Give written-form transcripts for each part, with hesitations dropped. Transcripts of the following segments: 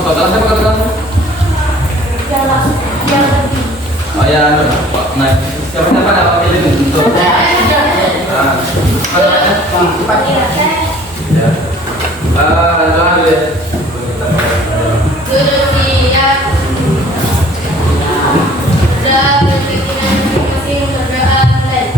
Kau gelas apa gelas? Oh ya, nah, siapa dapat pilih untuk? Nah, ya. Jangan dulu ya. Sudah siap. Sudah berpikiran masing-masing berdoa mulai.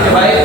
Oke, baik.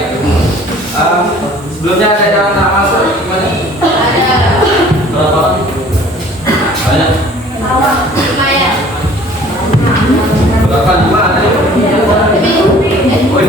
Sebelumnya ada yang nama gimana? Ada. Berapa? Banyak. Lumayan. Berapa? 5 ada ya? Woi.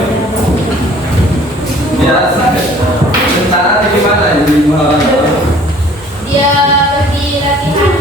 Biasa. Tentara di mana ini? Dia pergi latihan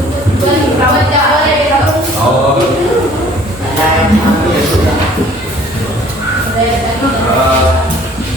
untuk buat cabang gitu. Oh.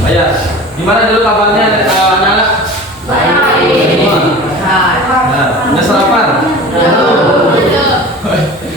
Ayah, gimana dulu kabarnya anak-anak? Baik. Semua? Nah, udah sarapan?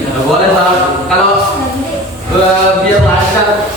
Nah, boleh sarapan. Kalau biar lancar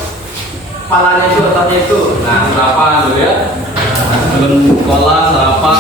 kepalanya itu, otaknya itu. Nah, sarapan dulu ya. Sebelum sekolah, sarapan,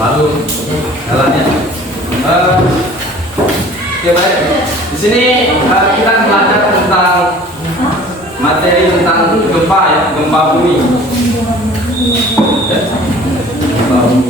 baru jalannya. Oke, baik. Di sini kita belajar tentang materi tentang gempa ya, gempa bumi. Ya. Gempa bumi.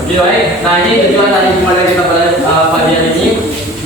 Oke, baik. Nah, ini tujuan dari gimana kita belajar pagi hari ini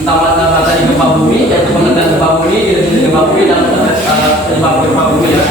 tentang materi gempa bumi, yaitu pengertian gempa bumi, definisi gempa bumi dan penyebab gempa bumi ya.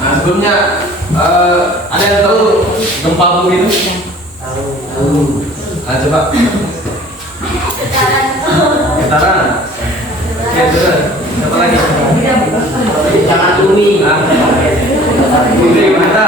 Nah, sebelumnya ada yang tahu gempa bumi itu? Tahu. Nah, coba. Getaran. Oke, terus. Apa lagi? Jangan bumi. Bumi gimana?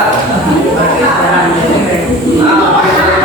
Nah,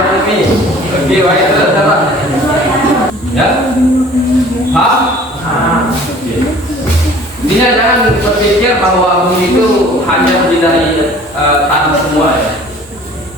bumi. Oke, baik, terus apa? Ya? Hah? Intinya jangan berpikir bahwa bumi itu hanya terdiri dari tanah semua ya.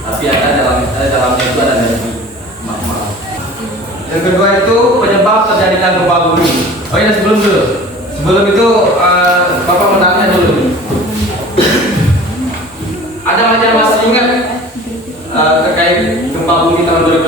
Tapi ada dalamnya itu ada energi magma. Yang kedua itu penyebab terjadinya gempa bumi. Oh iya, sebelum itu Bapak mau tanya dulu. Ada yang masih ingat terkait gempa bumi tahun 2018?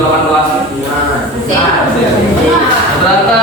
Ternyata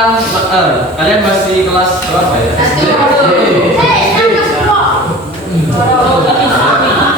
kalian masih kelas berapa ya?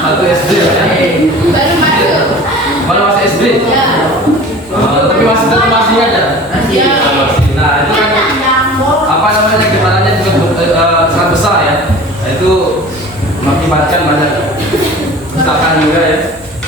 Satu SD ya? Baru masih SD? Tapi masih ada? Nah, itu kan apa namanya, getarannya juga sangat besar ya. Itu mengakibatkan banyak kerusakan juga ya.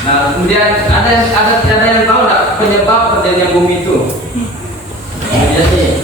Nah, kemudian ada yang tahu nggak penyebab terjadinya bumi itu? Jadi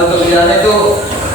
untuk penjelasannya itu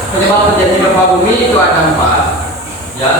penyebab terjadinya gempa bumi itu ada 4 ya.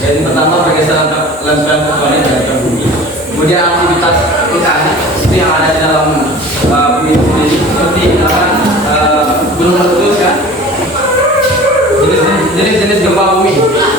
Yang pertama pergeseran lempeng tektonik dari bumi. Kemudian aktivitas vulkanik itu yang ada di dalam bumi sendiri, seperti gunung meletus ya. Jenis-jenis gempa bumi.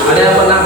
Ada yang pernah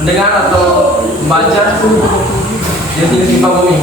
mendengar atau membaca jenis-jenis gempa bumi?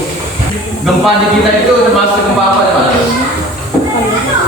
Gempa di kita itu termasuk gempa apa ya, Pak?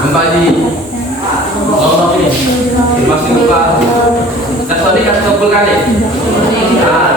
Gempa di ini termasuk gempa tektonik atau vulkanik?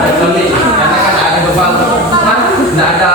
Tektonik. Karena kan ada gempa kan, tidak ada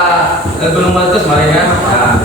gunung meletus kemarin ya. Nah,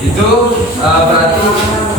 itu berarti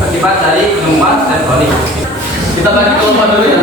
akibat dari gempa tektonik. Kita bagi kelompok dulu ya.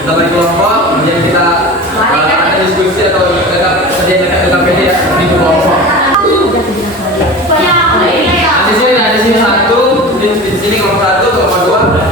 Kita bagi kelompok, kemudian kita ada diskusi atau kerja dekat KPD ya di kelompok. Nah, di sini satu, di sini kelompok 1, kelompok 2.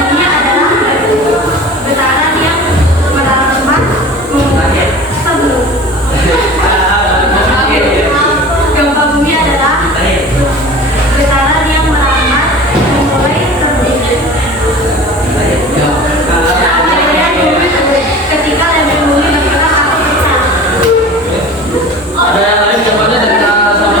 Ada yang lain jawabannya dari sama sama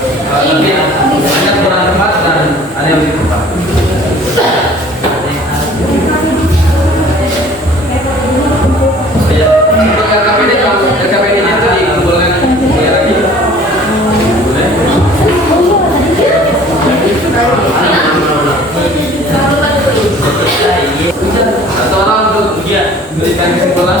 berikan kesimpulan.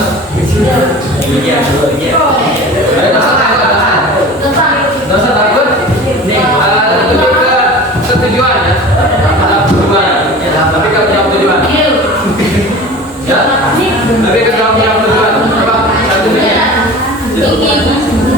Nggak usah takut. Lebih ke ketujuan ya. Tujuan. Tapi kalau jawab tujuan. Ya. Lebih ke jawab tujuan. Coba satunya.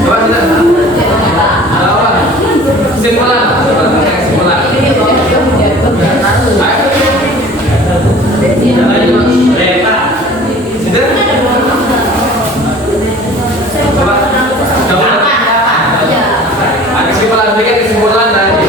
Coba kita. Apa? Kesimpulan. Kesimpulan. Kesimpulan dari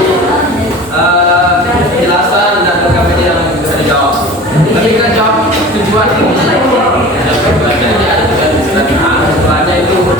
penjelasan dan KPD yang bisa dijawab. Tapi kan jawab tujuan ini. Jadi ada juga kesimpulannya itu bahwa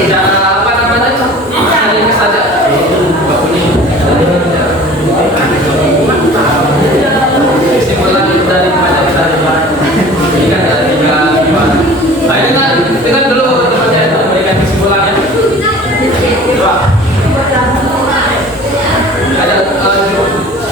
adalah apa namanya? Ini saja. Kesimpulan dari pelajaran ini kan ada tiga gimana? Nah, dengan dulu memberikan kesimpulannya. Coba. Ada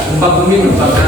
gempa bumi merupakan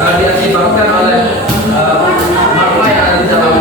diakibatkan oleh magma yang ada di dalam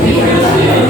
virus ini.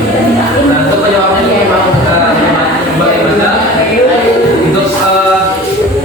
Dan untuk penyebabnya ini memang bagaimana? Untuk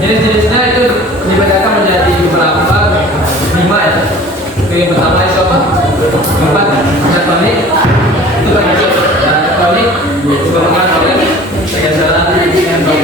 jenis-jenisnya itu dibedakan menjadi beberapa, 5 ya. Yang pertama itu apa? Empat, tektonik. Itu termasuk tektonik disebabkan oleh pergeseran tektonik.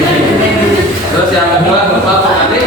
Terus yang kedua gempa vulkanik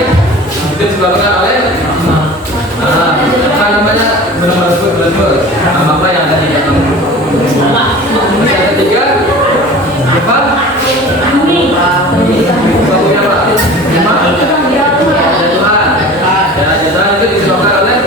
itu disebabkan oleh apa namanya, berlebur apa yang ada di dalam. Terus yang ketiga gempa punya apa? Jatuhan. Ya, jatuhan itu disebabkan oleh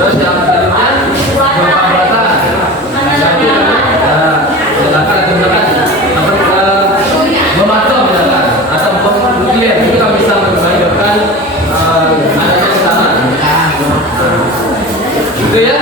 terus yang selanjutnya gempa beratan. Misalkan bom atom misalkan atau bom nuklir itu kan bisa menyebabkan adanya bencana. Gitu ya.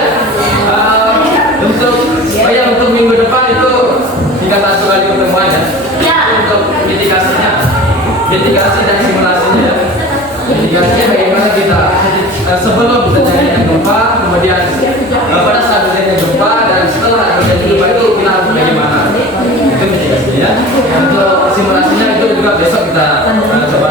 Untuk minggu depan itu tinggal 1 kali pertemuan ya. Untuk mitigasi dan simulasinya. Mitigasinya bagaimana kita sebelum